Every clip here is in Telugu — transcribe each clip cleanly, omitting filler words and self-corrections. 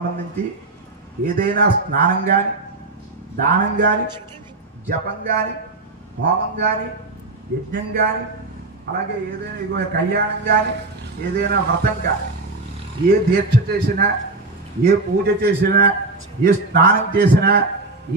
సంబంధించి ఏదైనా స్నానం కానీ దానం కానీ జపం కానీ హోమం కానీ యజ్ఞం కానీ అలాగే ఏదైనా కళ్యాణం కానీ ఏదైనా వ్రతం కానీ ఏ దీక్ష చేసినా ఏ పూజ చేసినా ఏ స్నానం చేసినా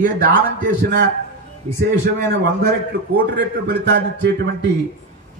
ఏ దానం చేసినా విశేషమైన 100 రెట్లు కోటి రెట్లు ఫలితాన్ని ఇచ్చేటువంటి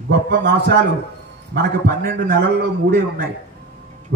గొప్ప మాసాలు మనకు 12 నెలల్లో 3 ఉన్నాయి.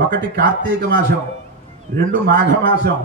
1 కార్తీక మాసం, 2 మాఘ మాసం,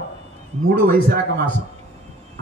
3 వైశాఖ మాసం.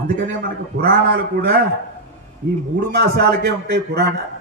అందుకనే మనకు పురాణాలు కూడా ఈ 3 మాసాలకే ఉంటాయి పురాణాలు.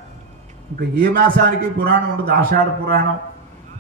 ఇంకా ఏ మాసానికి పురాణం ఉండదు. ఆషాఢ పురాణం,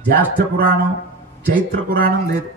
జ్యేష్ఠ పురాణం, చైత్ర పురాణం లేదు.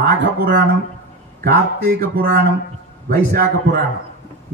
మాఘ పురాణం, కార్తీక పురాణం, వైశాఖ పురాణం,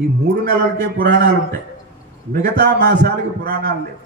ఈ 3 నెలలకే పురాణాలు ఉంటాయి. మిగతా మాసాలకి పురాణాలు లేవు.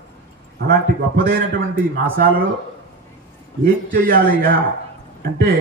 అలాంటి గొప్పదైనటువంటి మాసాలలో ఏం చెయ్యాలయ్యా అంటే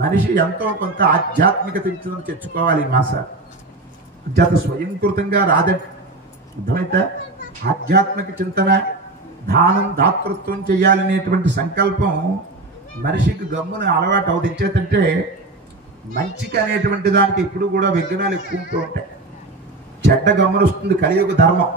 మనిషి ఎంతో కొంత ఆధ్యాత్మికత తెచ్చుకోవాలి. ఈ మాసాలు ఆధ్యాత్మ స్వయంకృతంగా రాదండి. అర్థమైతే ఆధ్యాత్మిక చింతన, దానం, దాతృత్వం చేయాలనేటువంటి సంకల్పం మనిషికి గమ్మున అలవాటు అవుతుంచేతంటే మంచికి అనేటువంటి దానికి ఇప్పుడు కూడా విఘ్నాలు ఎక్కువ ఉంటూ ఉంటాయి. చెడ్డ గమ్మున వస్తుంది, కలియుగ ధర్మం.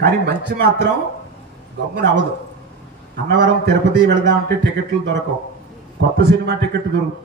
కానీ మంచి మాత్రం గమ్మున అవ్వదు. అన్నవరం తిరుపతి వెళదామంటే టికెట్లు దొరకవు. కొత్త సినిమా టికెట్ దొరుకుతుంది.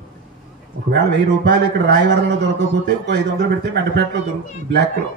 ఒకవేళ 1000 రూపాయలు ఇక్కడ రాయవరంలో దొరకకపోతే ఇంకో 500 పెడితే మెండపేటలో దొరుకుతుంది బ్లాక్లో.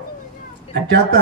అంచేత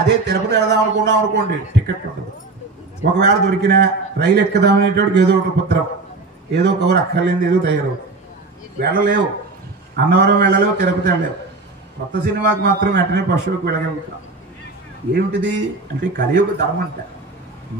అదే తిరుపతి వెళదాం అనుకున్నాం అనుకోండి, టికెట్ ఉండదు. ఒకవేళ దొరికిన రైలు ఎక్కుదామనేటోడికి ఏదో ఒకటి పుత్రం, ఏదో కవర్ అక్కర్లేని ఏదో తయారవుతుంది. వెళ్ళలేవు, అన్నవరం వెళ్ళలేవు, తిరుపతి వెళ్ళలేవు. కొత్త సినిమాకి మాత్రం వెంటనే పశువులకు వెళ్ళగలుగుతాం. ఏమిటిది అంటే కలియుగ ధర్మం అంట.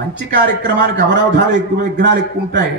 మంచి కార్యక్రమానికి అవరోధాలు ఎక్కువ, విఘ్నాలు ఎక్కువ ఉంటాయి.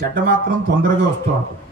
చెడ్డ మాత్రం తొందరగా వస్తూ ఉంటుంది.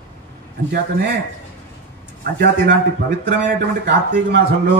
అంచేత ఇలాంటి పవిత్రమైనటువంటి కార్తీక మాసంలో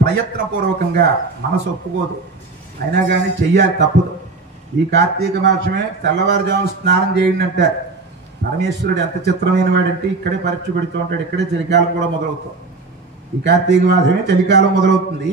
ప్రయత్నపూర్వకంగా మనసు ఒప్పుకోదు, అయినా కానీ చెయ్యాలి, తప్పదు. ఈ కార్తీక మాసమే తెల్లవారుజామున స్నానం చేయండి అంటారు. పరమేశ్వరుడు ఎంత చిత్రమైన వాడంటే ఇక్కడే పరీక్ష పెడుతూ ఉంటాడు. ఇక్కడే చలికాలం కూడా మొదలవుతుంది. ఈ కార్తీక మాసమే చలికాలం మొదలవుతుంది.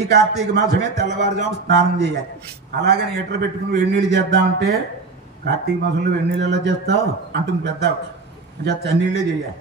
ఈ కార్తీక మాసమే తెల్లవారుజామున స్నానం చేయాలి. అలాగని హీటర్ పెట్టుకుని వేడి నీళ్ళు చేద్దామంటే కార్తీక మాసంలో వేడి నీళ్ళు ఎలా చేస్తావు అంటుంది పెద్ద. అంచేత చన్నీళ్ళే చేయాలి.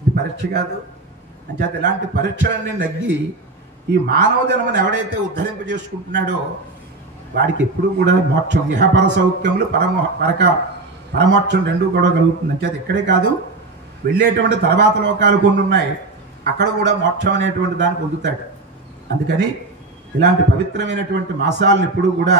ఇది పరీక్ష కాదు. అంచేత ఇలాంటి పరీక్షలన్నీ నగ్గి ఈ మానవ జన్మను ఎవడైతే ఉద్ధరింప చేసుకుంటున్నాడో వాడికి ఎప్పుడూ కూడా మోక్షం, ఇహపర సౌఖ్యములు, పరమోక్షం 2 కూడా కలుగుతుంది. అంచేత ఇక్కడే కాదు, వెళ్ళేటువంటి తర్వాత లోకాలు కొన్ని ఉన్నాయి, అక్కడ కూడా మోక్షం అనేటువంటి దాన్ని పొందుతాడు. అందుకని ఇలాంటి పవిత్రమైనటువంటి మాసాలను ఎప్పుడూ కూడా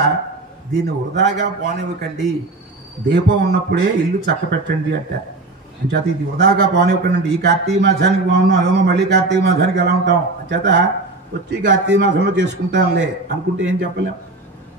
దీన్ని వృధాగా పోనివ్వకండి. దీపం ఉన్నప్పుడే ఇల్లు చక్కపెట్టండి అంటారు. అంచేత ఇది వృధాగా పోనివ్వకండి. ఈ కార్తీక మాసానికి బాగున్నాం, ఏమో మళ్ళీ కార్తీక మాసానికి ఎలా ఉంటాం, అంచేత వచ్చి కార్తీక మాసంలో చేసుకుంటాంలే అనుకుంటే ఏం చెప్పలేం.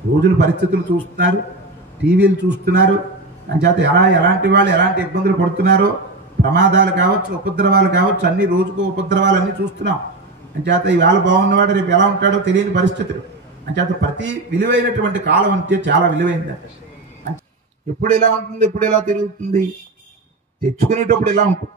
రోజుల పరిస్థితులు చూస్తున్నారు, టీవీలు చూస్తున్నారు. అంచేత ఎలాంటి వాళ్ళు ఎలాంటి ఇబ్బందులు పడుతున్నారో, ప్రమాదాలు కావచ్చు, ఉపద్రవాలు కావచ్చు, అన్ని రోజుకు ఉపద్రవాలన్నీ చూస్తున్నాం. అంచేత ఈవేళ బాగున్నవాడు రేపు ఎలా ఉంటాడో తెలియని పరిస్థితులు. అంచేత ప్రతి విలువైనటువంటి కాలం అంటే చాలా విలువైందండి. ఎప్పుడు ఎలా ఉంటుంది, ఎప్పుడు ఎలా తిరుగుతుంది. తెచ్చుకునేటప్పుడు ఎలా ఉంటుంది,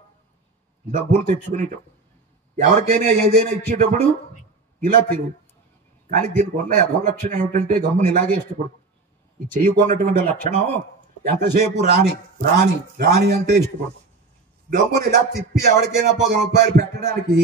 డబ్బులు తెచ్చుకునేటప్పుడు ఎవరికైనా ఏదైనా ఇచ్చేటప్పుడు ఇలా తిరుగుతుంది. కానీ దీనికి ఉన్న యథలక్షణం ఏమిటంటే గమ్మున ఇలాగే ఇష్టపడుతుంది. ఈ చెయ్యకున్నటువంటి లక్షణం ఎంతసేపు రాని రాని రాని అంటే ఇష్టపడుతుంది. గమ్మున ఇలా తిప్పి ఎవరికైనా 10 రూపాయలు పెట్టడానికి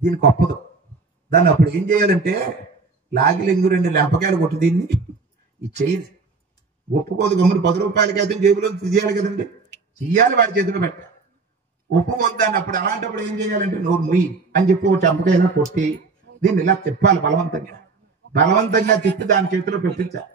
దీనికి ఒప్పదు. దాన్ని అప్పుడు ఏం చేయాలంటే లాగిలింగు 2 లెంపకాయలు కొట్టి దీన్ని ఈ చెయ్యి ఒప్పుకోదు. గమ్మున 10 రూపాయలకి అయితే జేబులో తీయాలి కదండి, చెయ్యాలి, వాడి చేతిలో పెట్టాలి. ఒప్పుకోదు దాన్ని. అప్పుడు అలాంటప్పుడు ఏం చేయాలంటే నోరు ముయ్యి అని చెప్పి ఒక చెంపకాయలా కొట్టి దీన్ని ఇలా తిప్పాలి. బలవంతంగా తిప్పి దాని చేతిలో పెట్టించాలి.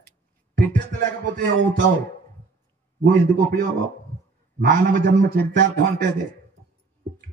పెట్టించలేకపోతే ఏమవుతావు, ఎందుకు ఉపయోగం. మానవ జన్మ చరితార్థం అంటే అదే.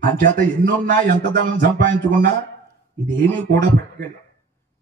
అంచేత ఎన్నున్నా, ఎంత ధనం సంపాదించుకున్నా ఇది ఏమీ కూడా పెట్టగలం.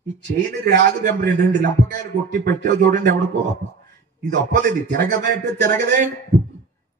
ఈ చేయిని రాగు 2 లెంపకాయలు కొట్టి పెట్టావు చూడండి, ఎవడికో ఇది ఒప్పదు. ఇది తిరగదే అంటే తిరగదే,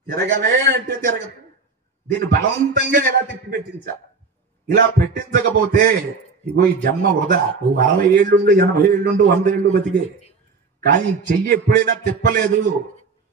తిరగవే అంటే తిరగదు. దీన్ని బలవంతంగా ఎలా తిప్పి పెట్టించాలి. ఇలా పెట్టించకపోతే ఇగో ఈ జన్మ వృధా. 60 ఏళ్ళుండు, 80 ఏళ్ళుండు, 100 ఏళ్ళు బతికే. కానీ చెయ్యి ఎప్పుడైనా తిప్పలేదు,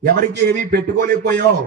ఎవరికి ఏమీ పెట్టుకోలేకపోయావు,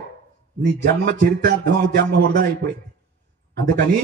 నీ జన్మ చరితార్థం, జన్మ వృధా అయిపోయింది. అందుకని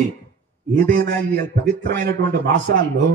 ఏదైనా ఈ పవిత్రమైనటువంటి మాసాల్లో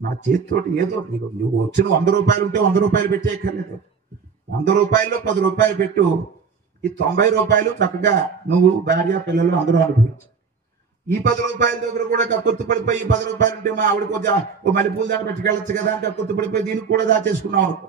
మన చేతితోటి ఏదో నువ్వు వచ్చిన 100 రూపాయలు ఉంటే 100 రూపాయలు పెట్టేయక్కర్లేదు. 100 రూపాయల్లో 10 రూపాయలు పెట్టు. ఈ 90 రూపాయలు చక్కగా నువ్వు భార్య పిల్లలు అందరూ అనుభవించు. ఈ 10 రూపాయల దగ్గర కూడా కక్కుర్తి పడిపోయి 10 రూపాయలు ఉంటే మా ఆవిడ కొంచెం ఓ మల్లెపూల దాకా పెట్టుకెళ్ళచ్చు కదా అని కక్కుర్తి పడిపోయి దీనికి కూడా దాచేసుకున్నావు అనుకో.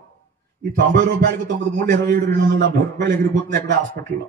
ఈ 90 రూపాయలకు 9 3 27 270 రూపాయలు ఎగిరిపోతుంది ఎక్కడ హాస్పిటల్లో.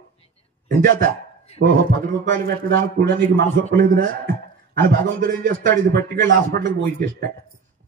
ఏం చేత ఓహో 10 రూపాయలు పెట్టడానికి కూడా నీకు మనసు ఒప్పలేదురా అని భగవంతుడు ఏం చేస్తాడు, ఇది పట్టుకెళ్ళి హాస్పిటల్కి పోయి చేస్తాడు.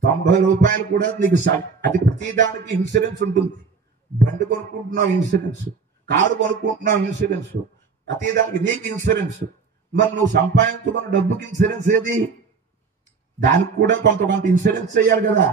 90 రూపాయలు కూడా నీకు అది ప్రతిదానికి ఇన్సూరెన్స్ ఉంటుంది. బండి కొనుక్కుంటున్నావు ఇన్సూరెన్స్, కారు కొనుక్కుంటున్నావు ఇన్సూరెన్స్, ప్రతిదానికి నీకు ఇన్సూరెన్స్. మరి నువ్వు సంపాదించుకున్న డబ్బుకి ఇన్సూరెన్స్ ఏది? దానికి కూడా కొంత ఇన్సూరెన్స్ చేయాలి కదా.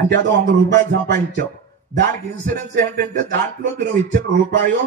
అంటే అదో 100 రూపాయలు సంపాదించావు, దానికి ఇన్సూరెన్స్ ఏంటంటే దాంట్లో నువ్వు ఇచ్చిన రూపాయో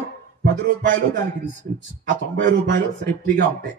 10 రూపాయలు దానికి ఇన్సూరెన్స్. ఆ 90 రూపాయలు సేఫ్టీగా ఉంటాయి.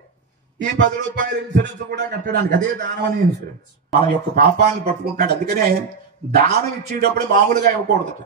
ఈ 10 రూపాయల ఇన్సూరెన్స్ కూడా కట్టడానికి అదే దానం అనే ఇన్సూరెన్స్. మన యొక్క పాపాలను పట్టుకుంటాడు. అందుకనే దానం ఇచ్చేటప్పుడు మామూలుగా ఇవ్వకూడదట.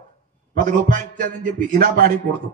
10 రూపాయలు ఇచ్చానని చెప్పి ఇలా పాడేయకూడదు.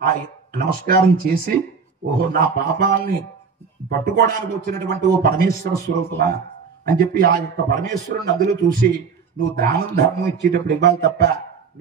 ఆ నమస్కారం చేసి ఓహో నా పాపాలని పట్టుకోవడానికి వచ్చినటువంటి ఓ పరమేశ్వర స్వరూపమా అని చెప్పి ఆ యొక్క పరమేశ్వరుని అందులో చూసి నువ్వు దానం ధర్మం ఇచ్చేటప్పుడు ఇవ్వాలి తప్ప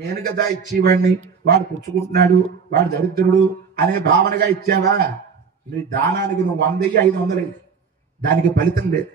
నేను కదా ఇచ్చేవాడిని వాడు పుచ్చుకుంటున్నాడు వాడు దరిద్రుడు అనే భావనగా ఇచ్చావా? నీ దానానికి నువ్వు 100 500 దానికి ఫలితం లేదు.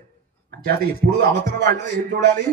అంచేత ఎప్పుడు అవతల వాళ్ళు ఏం చూడాలి?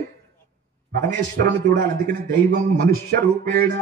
పరమేశ్వరుని చూడాలి. అందుకని దైవం మనుష్య రూపేణ.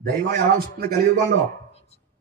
దైవం ఎలా వస్తుంది కలియుగంలో?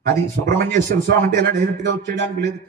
అది సుబ్రహ్మణ్యేశ్వర స్వామి అంటే ఇలా డైరెక్ట్ గా వచ్చేయడానికి లేదు.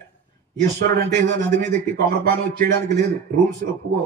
ఈశ్వరుడు అంటే ఏదో నది మీద ఎక్కి కొమరపాలు వచ్చేయడానికి లేదు. రూల్స్ ఒప్పుకో,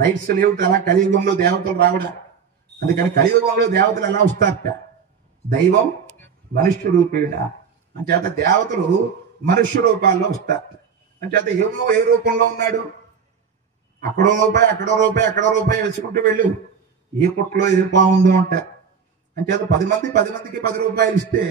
రైట్స్ లేవు. అలా కలియుగంలో దేవతలు రావడా. అందుకని కలియుగంలో దేవతలు ఎలా వస్తారట? దైవం మనుష్య రూపేణ. అంచేత దేవతలు మనుష్య రూపాల్లో వస్తారు. అంచేత ఏమో ఏ రూపంలో ఉన్నాడు? అక్కడో రూపాయి అక్కడో రూపాయి అక్కడో రూపాయి వేసుకుంటూ వెళ్ళు. ఏ పుట్టలో ఏ బాగుందో అంటారు. అంచేత 10 మందికి 10 రూపాయలు ఇస్తే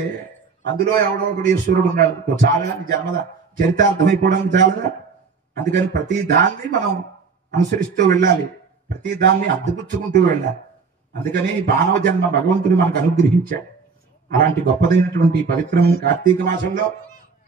అందులో ఎవడో ఒకటి ఈశ్వరుడు ఉన్నాడు. చాలా జన్మద చరితార్థమైపోవడానికి చాలా. అందుకని ప్రతి దాన్ని మనం అనుసరిస్తూ వెళ్ళాలి, ప్రతి దాన్ని అద్దెపుచ్చుకుంటూ వెళ్ళాలి. అందుకని ఈ మానవ జన్మ భగవంతుడు మనకు అనుగ్రహించాడు. అలాంటి గొప్పదైనటువంటి పవిత్రమైన కార్తీక మాసంలో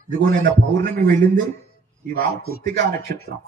ఇదిగో నిన్న పౌర్ణమి వెళ్ళింది, ఇవాళ కృత్తికా నక్షత్రం.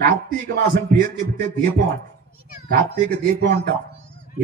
కార్తీక మాసం పేరు చెబితే దీపం అంటే కార్తీక దీపం అంటాం.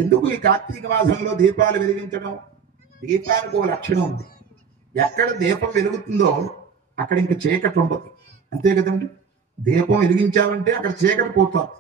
ఎందుకు ఈ కార్తీక మాసంలో దీపాలు వెలిగించడం? దీపానికి ఓ లక్షణం ఉంది. ఎక్కడ దీపం వెలుగుతుందో అక్కడ ఇంక చీకటి ఉండదు. అంతే కదండి. దీపం వెలిగించామంటే అక్కడ చీకటి పోతుంది.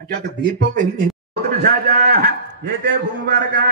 అంటే అక్కడ దీపం వెలిగి ఏతే భూమవర్గా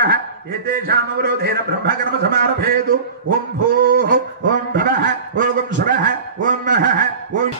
ఏతేషామవరోధేన బ్రహ్మకర్మ సమారభేదు. ఓం భూః ఓం భవః ఓం శుభః ఓం మహః ఓం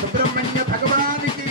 సుబ్రహ్మణ్య భగవానికి,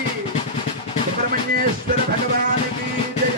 సుబ్రహ్మణ్యేశ్వర భగవానికి జయ.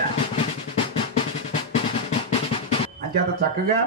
అంచేత చక్కగా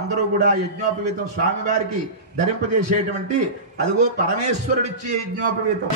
అందరూ కూడా యజ్ఞోపవీతం స్వామివారికి ధరింపజేసేటువంటి అదిగో పరమేశ్వరుడిచ్చే యజ్ఞోపవీతం.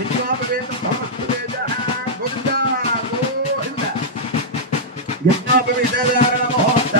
యజ్ఞోపవీతం యజ్ఞోపవీతధారణ ముహూర్త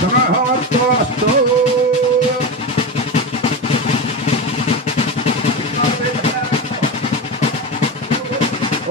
సమహోర్తోస్తు.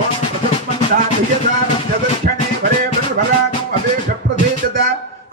ఓం ప్రసన్నందాక్షణే వరే ప్రవరాగం అవేష ప్రసేదత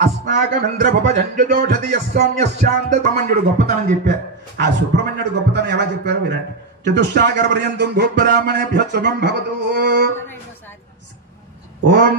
అస్మాకమింద్రభుపజంజోషతి యస్వామ్యశాంతమన్యుడు గొప్పతనం చెప్పారు. ఆ సుబ్రహ్మణ్యుడు గొప్పతనం ఎలా చెప్పారు వినండి. చతుష్సాగర పర్యంతం గోబ్రాహ్మణేభ్యః శుభం భవతు. ఓం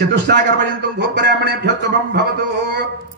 చతుష్సాగర పర్యంతం గోబ్రాహ్మణేభ్యః శుభం భవతు.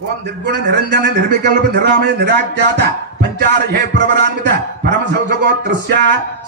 ఓం నిర్గుణ నిరంజన నిర్వికల్ప నిరామయ నిరాఖ్యాత పంచారహే ప్రవరాన్విత పరమసౌసగోత్రస్య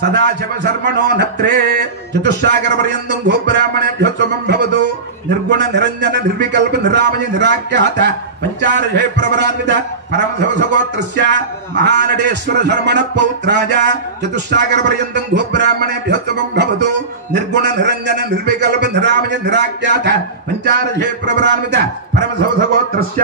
సదాశివ శర్మణో నత్రే. చతుష్సాగర పర్యంతం గోబ్రాహ్మణేభ్యః శుభం భవతు. నిర్గుణ నిరంజన నిర్వికల్ప నిరామయ నిరాఖ్యాత పంచారహే ప్రవరాన్విత పరమసౌసగోత్రస్య మహానడేశ్వర శర్మణ పౌత్రాయ చతుష్సాగర పర్యంతం గోబ్రాహ్మణేభ్యః శుభం భవతు. నిర్గుణ నిరంజన నిర్వికల్ప నిరామయ నిరాఖ్యాత పంచారహే ప్రవరాన్విత పరమసౌసగోత్రస్య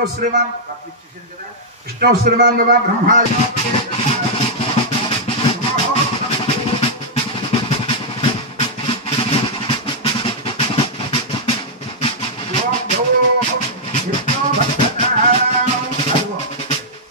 విష్ణు శ్రీమాన్ విష్ణు శ్రీమాన్ బాబా బ్రహ్మాయ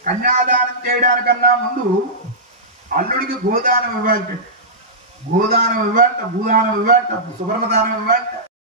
కన్యాదానం చేయడానికన్నా ముందు అల్లుడికి గోదానం ఇవ్వాలి, గోదానం ఇవ్వాలట, భూదానం ఇవ్వాలట, సువర్ణదానం ఇవ్వాలట.